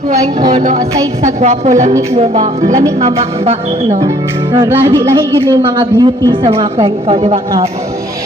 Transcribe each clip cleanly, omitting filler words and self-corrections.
Kuwang ko, no, aside sa gwapo, lamig mo ba? Lamig mama ba, no? No, lahi yun yung mga beauty sa mga kuwang ko, di ba, Kap?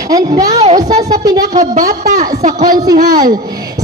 And now, usa sa pinakabata sa konsihal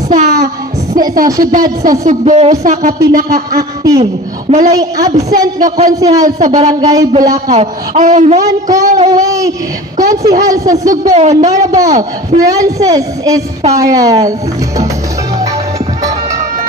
sa syudad sa Subo, usa ka pinaka-active. Walay absent nga konsihal sa Barangay Bulacau. Our one call away konsihal sa Subo, Honorable Francis Espares.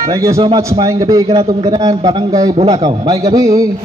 Thank you so much. Maayong gabi kanatong ganaan, Barangay Bulacau. Maayong gabi.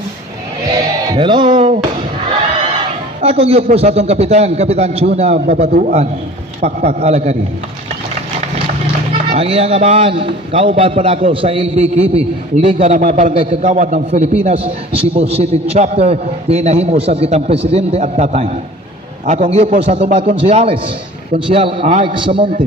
Hello. Akong yupo sa atong Kapitan Chuna Babatuan, Pakpak Alagani. Ang iyang amahan, kauban pa nako sa LBKP, Liga ng mga Barangay Kagawad ng Pilipinas, Cebu City Chapter, dinahimo sa kitang presidente at that time. Akong yupo sa atong mga konsihales, Konsihal Ike Samonte,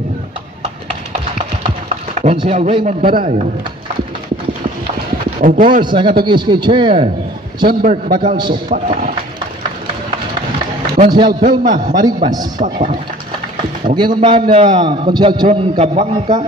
Konsihal Raymond Barayo. Of course, ang atong SK Chair, John Bert Bacalso, Papa. Konsihal Belma Marigbas, Papa. Okay man, Konsihal John Kabangka,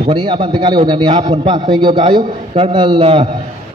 kung niya abang tingali o nanihapon pa, thank you kayo. Colonel,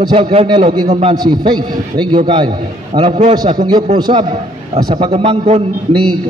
Konsihal Colonel, okay man si Faith, thank you kayo. And of course, akong yupo sab, sa pagumangkon ni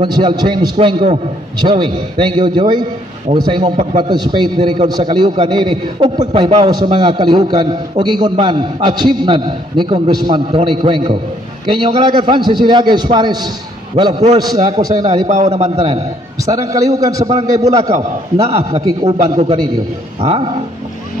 Konsihal James Cuenco, Joey, thank you Joey. O sa imong pag-participate diri kon sa kalihukan ini o pagpahibaw sa mga kalihukan o gingon man achievement ni Congressman Tony Cuenco. Kanyo kalagad Francis Iliaga Espares. Well, of course, ako sa ina hibaw naman tanan. Basta ang kalihukan sa Barangay Bulacau, nakikuban ko kaninyo. Ha?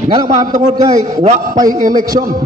Nga naman tungod kay wa pay eleksyon.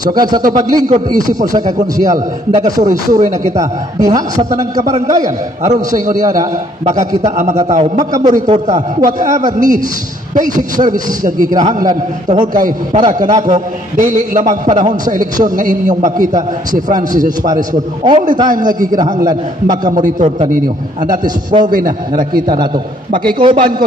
So kad sa to paglingkod isip po sa kakonsihal, nagasuri-suri na kita diha sa tanang kabaranggayan aron sa ingon diana makakita ang mga tao, makamonitor ta whatever needs, basic services nga gikinahanglan tungod kay para kanako dili lamang panahon sa eleksyon nga inyong makita si Francis Espares kun all the time nga gikinahanglan makamonitor ta ninyo, and that is proven na nga nakita nato. Makikuban ko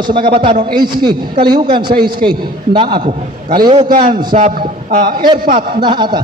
sa mga batanon HK, kalihukan sa HK na ako, kalihukan sa airpat na ata,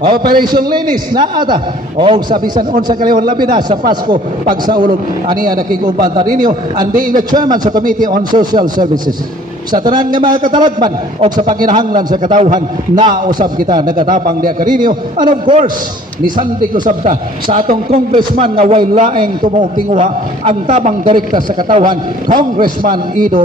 Operation Linis na ata, o sa bisan unsa kaliwan labi na sa Pasko pagsaulog aniya nakikuban ta ninyo, and being the chairman sa Committee on Social Services sa tanan nga mga katalagman o sa panginahanglan sa katawhan na usab kita nagatabang diya kaninyo, and of course ni Santi usab ta sa atong congressman nga way laeng tumuog tinguha ang tabang direkta sa katawhan, Congressman Ido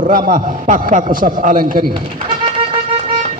Rama Pakpak usab alang kaninyo.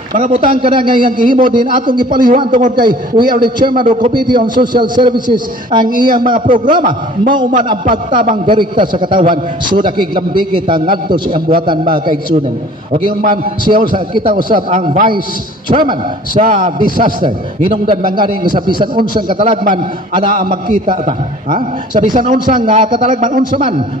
Mga butang ka na ngayong gihimo din atong ipalihuan tungod kay we are the chairman of Committee on Social Services. Ang iyang mga programa mauman ang pagtabang direkta sa katawan so nakiglambigit ang ngadto sa ambuatan mga kaigsunan. Okay man siya sa kita usab ang vice chairman sa disaster. Hinungdan mangaring sa bisan unsang katalagman ana ang magkita ta. Ha? Sa bisan unsang katalagman unsa man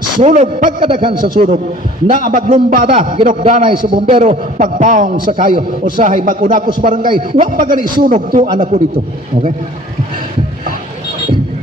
sulog pagkadaghan sa sulog na maglumbada ginokdanay sa bombero pagpaong sa kayo usahay mag-una ko sa barangay wa pa gani sunog to anak ko dito. Okay?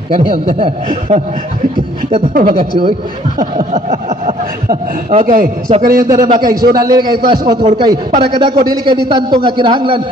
Kaniyang magkachuy. Okay, so kaniyang tanan makaigsunan dili kay taas o kay para kadako dili kay ditanto nga kinahanglan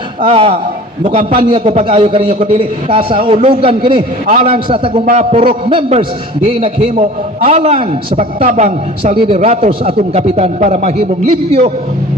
mukampanya ko pag-ayo kaninyo ko dili kasaulugan kini alang sa tagong mga purok members di naghimo alang sa pagtabang sa lideratos atong kapitan para mahimong limpyo,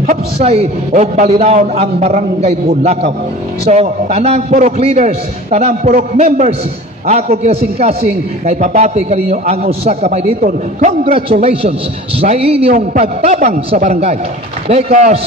hapsay o balinaon ang Barangay Bulacau. So tanang purok leaders, tanang purok members, ako kinasing-kasing na ipabati kaninyo ang usa ka maiditon. Congratulations sa inyong pagtabang sa barangay. Because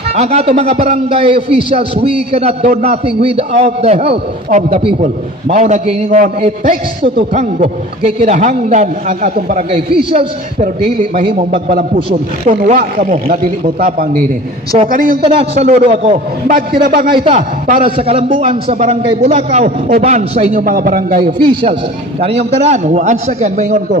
ang ato mga barangay officials, we cannot do nothing without the help of the people. Mao na giningon, it takes two to tango. Gikinahanglan ang atong barangay officials, pero dili mahimong magbalampuson kung wa kamo na dili mo tapang nini. So kaninyong tanan, saludo ako. Magtinabangay ta para sa kalambuan sa Barangay Bulacau o ban sa inyong mga barangay officials. Kaninyong tanan, once again, maingon ko,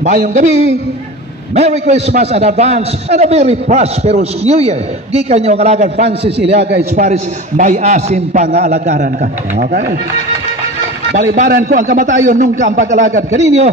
mayong gabi, Merry Christmas in advance and a very prosperous New Year. Gikan nyo ang alagad Francis Iliaga Espares, may asin pa nga alagaran ka. Okay? Balibaran ko ang kamatayon nung ka ang pag-alagad kaninyo,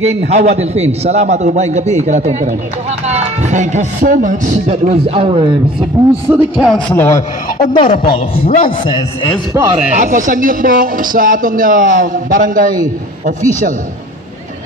Ginhawa Delphine. Salamat umayong gabi. Thank you so much. That was our Cebu City Councilor, Honorable Francis Espares. Ako sangyot mo sa atong barangay official,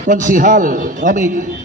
Konsihal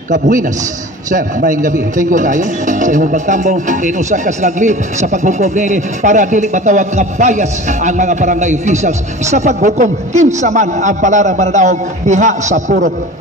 Kabuinas. Sir, mayong gabi. Thank you kayo. sa imong pagtambong inusa ka slagli sa paghukom nini para dili matawag nga bias ang mga barangay officials sa paghukom kinsa man ang palarang mananaog diha sa purok.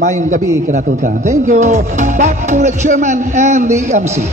Mayong gabi kanatuta. Thank you. Back to the chairman and the MC.